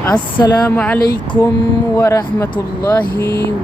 السلام عليكم ورحمة الله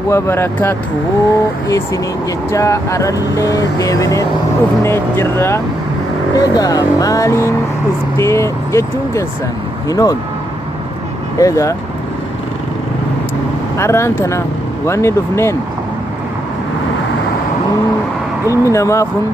وبركاته. إسنين جتا أرلي ديبنت أفنت جرا إذا مالين أفتي جتون كسان هنون إذا أرانتنا واني دفنين علمي نمافن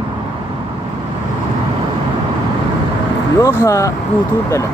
يوخا قوتو بلا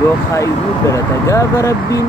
yookaan iyyuu galata gaafa rabbiin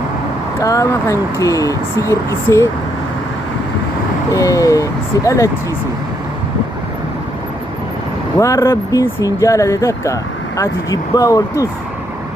qaama kan kee si hir'isee si dhalachiise waan rabbiin siin jaalate takka ati jibbaa ooltus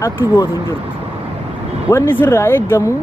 akki gootin jirtu wanni sirraa eeggamu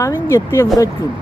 aamin jettee fudhachuun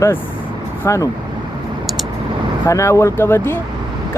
bas kanaan wal qabatee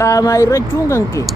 qaamaa hir'achuun kan kee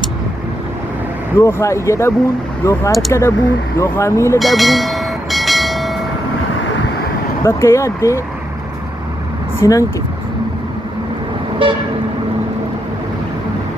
yookaan ija dhabuun yookaan harka dhabuun yookaan miila dhabuun bakka yaaddee sinan qiftu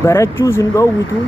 barachuu sin dhoowwitu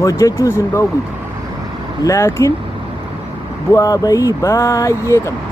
hojjechuu sin dhoowwitu laakiin bu'aa bayii baay'ee qabdi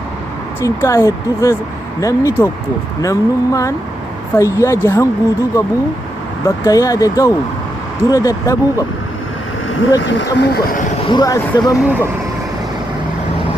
cinqaa hedduu keessa namni tokko namnummaan fayyaa jahan guutuu qabu bakka yaade gahu dura dadhabuu qaba dura cinqamuu qaba dura azzabamuu qaba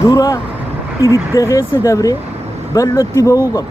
dura ibidda keessa dabre bal'otti ba'uu qaba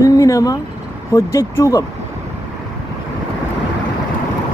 ilmi namaa hojjechuu qaba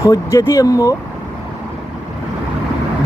hojjetee immoo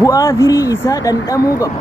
bu'aa firii isaa dhandhamuu qaba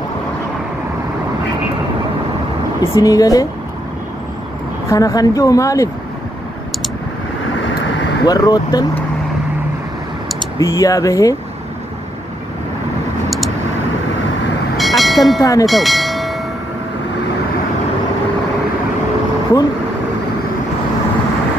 isinii galee kana kan jiru maaliif warroottan biyyaa bahee akkan taane ta'u kun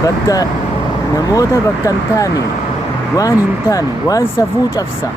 bakka namoota bakka hin taane waan hin taane waan safuu cabsa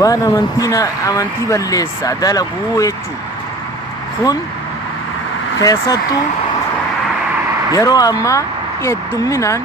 waan amantii balleessa dalaguu jechuu kun keessattuu yeroo ammaa heddumminaan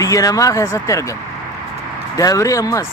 biyya namaa keessatti argama dabree ammas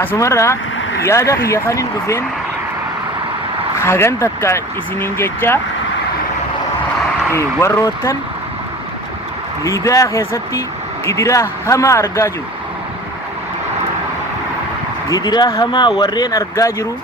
asumarraa yaada kiyya kanin dhufeen hagan takka isiniin jecha warroottan liibiyaa keessatti gidiraa hamaa argaa jiru gidiraa hamaa warreen argaa jiru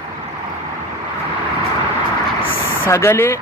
sagalee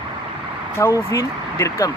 ta'uufiin dirqama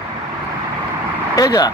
egaa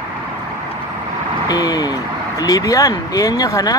liibiyaan dhiyeenya kana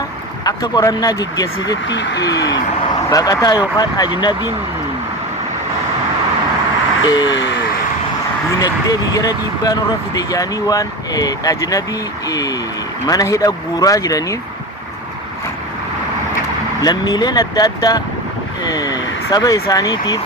akka qorannaa geggeessitetti baqataa yookaan ajnabiin dinagdee biyyara dhiibbaa nurra fide jedhanii waan ajnabii mana hidha guuraa jiraniif lammiileen adda addaa saba isaaniitiif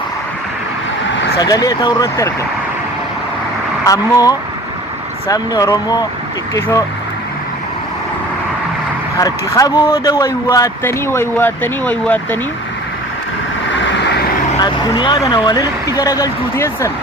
sagalee ta'uu irratti argama ammoo sabni Oromoo xiqqishoo harki qabooda waywaattanii addunyaa tana walitti garagalchuu teessan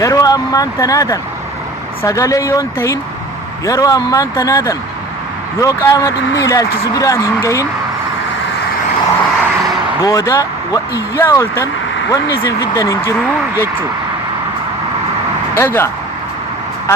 yeroo ammaan tanaatan sagalee yoon tahin yeroo ammaan tanaatan yoo qaama dhimmi ilaalchisu biraan hin gahin booda iyyaa ooltan wanni isin fiddan hin jiru jechuu egaa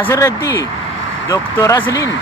asirratti Dr. Asliin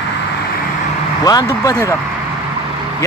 waan dubbate qaba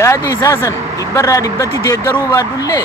yaadi isaa san dhibbarraa dhibbatti deeggaruu baadullee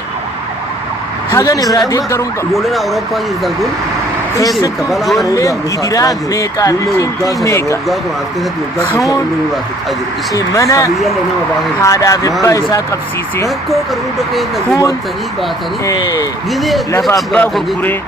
hagan irraa deeggaruun qabu ijoolleen Awurooppaa jirtan kun keessattuu ijoolleen gidiraa meeqaa cinqii meeqa kun mana haadhaaf abbaa isaa qabsiisee kun lafa abbaa gurguree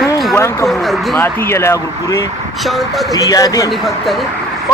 kun waan qabu maatii jalaa gurguree biyyaa deema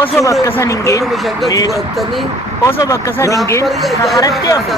osoo bakka san hin geenye osoo bakka san hin geenye kafaratti hafu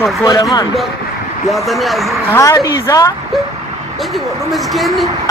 tokko lamaan haadhi isaa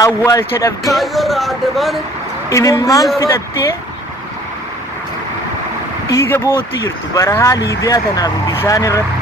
awwaalcha dhabdee imimmaan fidhattee dhiiga bootti jirtu barahaa liibiyaa tanaaf bishaan irratti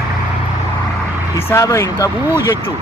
hisaaba hin qabuu jechuu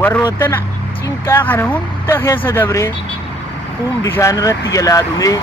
warroottan cinqaa kana hunda keessa dabree kun bishaan irratti jalaa dhumee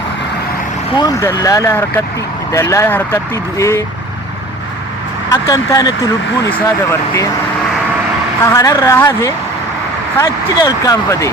kun dallala harkatti du'ee akka hin taanetti lubbuun isaa dabartee kanarraa hafe achi tarkaanfate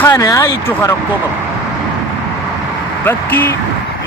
kana jechuu rakkoo qabu. Bakki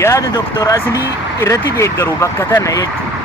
yaada Doktor Aslii irratti deeggaru bakka tana jechuudha.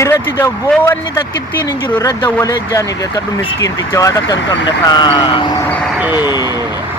Irratti dabboo wanni takkittiin hin jiru irratti dawwalee jaanii beekadhu miskiinticha waa takka hin qabne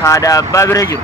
haadha abbaa bira jiru.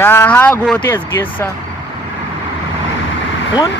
Raahaa gootee as geessa. Kun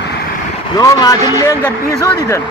yoo maatilleen gadhiisuu didan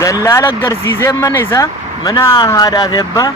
dallaala agarsiisee mana isaa mana haadhaa fi abbaa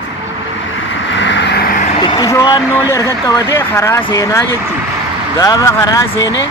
itti showaan noolee harkatti qabatee karaa seenaa jechuudha. Gaafa karaa seenee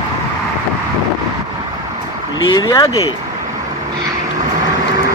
Liibiyaa ga'e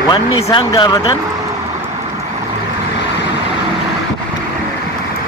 wanni isaan gaafatan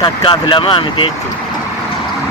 takkaaf lamaa miti jechuudha.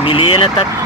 Miliyoona takka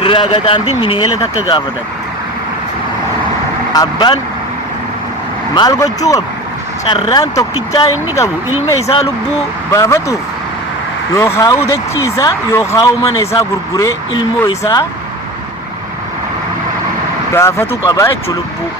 irraa gadaanti miliyoona takka gaafatan. Abbaan maal gochuu qabu? Carraan tokkichaa inni qabu ilma isaa lubbuu baafatuuf yookaan dachii isaa yookaan mana isaa gurguree ilmoo isaa baafatu qaba jechuudha. Lubbuu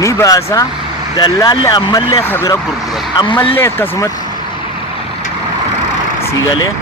ni baasa dallaalli ammallee kabira gurguran ammallee akkasumatti siigalee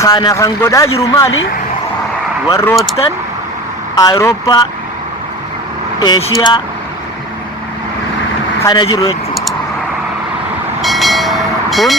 kana kan godhaa jiru maali? Warroottan Awurooppaa Eeshiyaa kana jiru jechuudha. Kun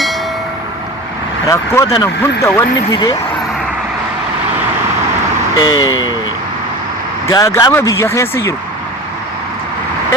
rakkoo tana hunda wanni fide gaaga'ama biyya keessa jiru.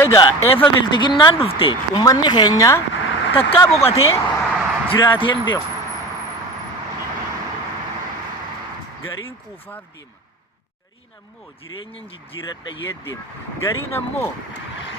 Egaa eefa biltiginnaan dhufte ummanni keenya takkaa boqotee jiraatee hin beeku. Gariin quufaaf deema. Gariin ammoo jireenya jijjiirradha deema. Gariin ammoo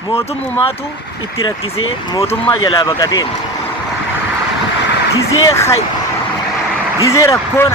mootummaatu itti rakkisee mootummaa jalaa baqateema. Gizee rakkoon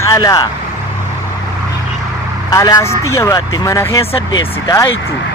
alaasitti jabaatte mana keessa deessitaa jechuudha.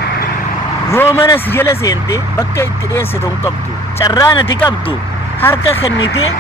Yoo mana si jala seente bakka itti dheessitu hin qabdu. Carraan ati qabdu harka kennitee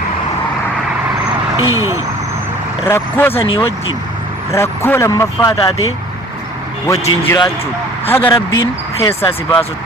rakkoo sanii wajjin rakkoo lammaffaa taatee wajjin jiraachuu haga Rabbiin keessaa si baasutti.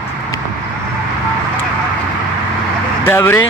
Dabree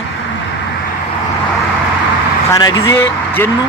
kana gizee jennu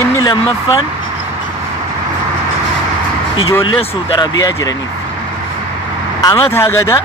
inni lammaffaan ijoollee Suud Arabiyaa jiraniif amata hagada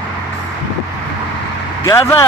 gaafa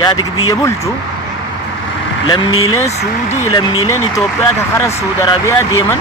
yaadig biyya bulchu lammiileen Suudii lammiileen Itoophiyaa takara Suud Arabiyaa deeman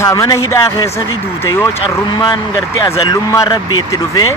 taamana hidhaa keessatti duute yoo carrummaan gartee azallummaan Rabbi itti dhufee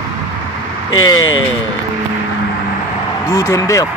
duuten beeku.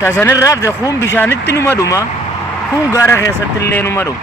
Tasanirraa fi kun bishaanitti numa dhuma kun gaara keessatti illee numa dhuma.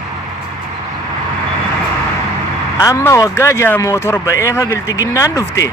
Amma waggaa 6 eefa biltiginnaan dhufte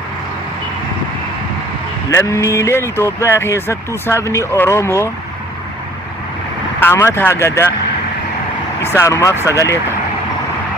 lammiileen Itoophiyaa keessattuu sabni Oromoo amata hagada isaanumaaf sagalee ta'a.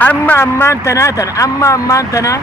Amma ammaan tanaa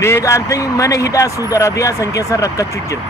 meeqaantamii mana hidhaa Suud Arabiyaa san keessa rakkachuu jira.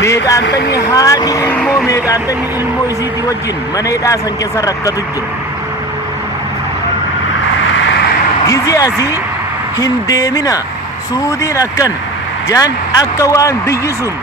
Meeqaantamii haadhi ilmoo meeqaantamii ilmoo isiitii wajjin mana hidhaa san keessa rakkatu jira. Gizee asii hin deemina Suudiin akkan jaan akka waan biyyi sun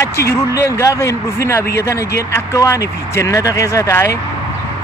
achi jirullee gaafa hin dhufina biyya tana jeen akka waan fi jannata keessa taa'e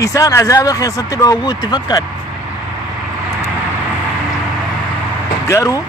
isaan azaaba keessatti dhoowwuu itti fakkaata. Garuu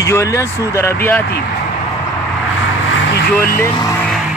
ijoolleen Suud Arabiyaatiif ijoolleen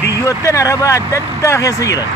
biyyoottan Arabaa adda addaa keessa jiran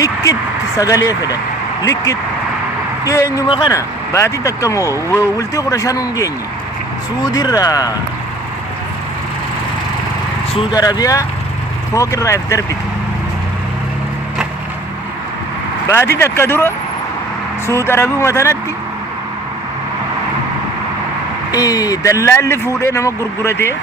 likkitti sagalee fedhan likkitti dhiyeenyuma kana baatii takka moo wultii 15 geenye Suudirraa Suud Arabiyaa fooqirraa if darbite baatii takka dura Suud Arabiyuma tanatti dallaalli fuudhee nama gurguratee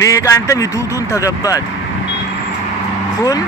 meeqaantami tuutuun tagabbaate kun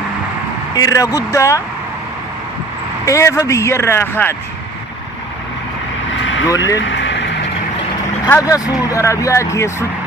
irra guddaa eefa biyyarraa haati ijoolleen haga Suud Arabiyaa geessutti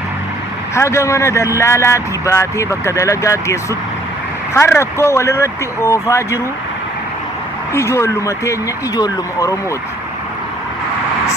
haga mana dallaalaatii baatee bakka dalagaa geessutti har rakkoo walirratti oofaa jiru ijoolluma teenya ijoolluma Oromooti.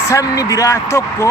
Sabni biraa tokko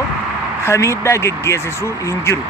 hamiidhaa geggeessisuu hin jiru.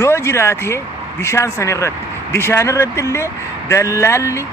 Yoo jiraate bishaan sanirratti bishaan irratti illee dallaalli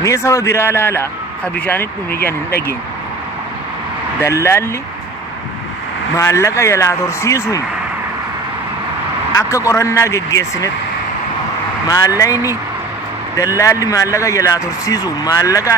mee saba biraa laalaa ha bishaanitti dhumiyyan hin dhageenye. Dallaalli maallaqa jalaa torsiisuun akka qorannaa geggeessinetti maallaqni dallaalli maallaqa jalaa torsiisuun maallaqa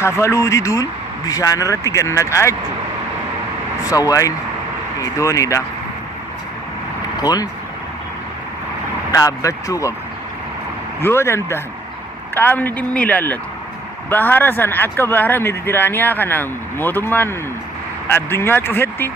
kafaluu diduun bishaan irratti gannaqaa jechuudha. Sawaayin dooniidha. Kun dhaabbachuu qaba. Yoo danda'an qaamni dhimmi ilaallatu bahara san akka bahara Meditiraaniyaa kana mootummaan addunyaa cufetti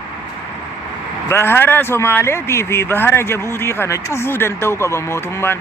bahara Somaaleetii fi bahara Jabuutii kana cufuu danda'u qaba mootummaan.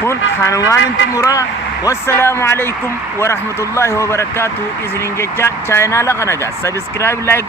Kun kan waan xumuraa. والسلام عليكم ورحمة الله وبركاته. إذن جدا channel لقنا subscribe like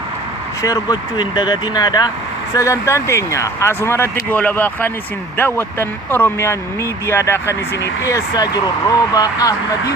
share gochu indagatin ada sagantan tenya asumarati gola bakani sin dawatan Oromian media da khani sini desa juru roba Ahmadi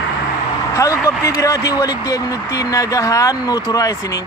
hal kopi birati walid minuti nagahan nutura isinin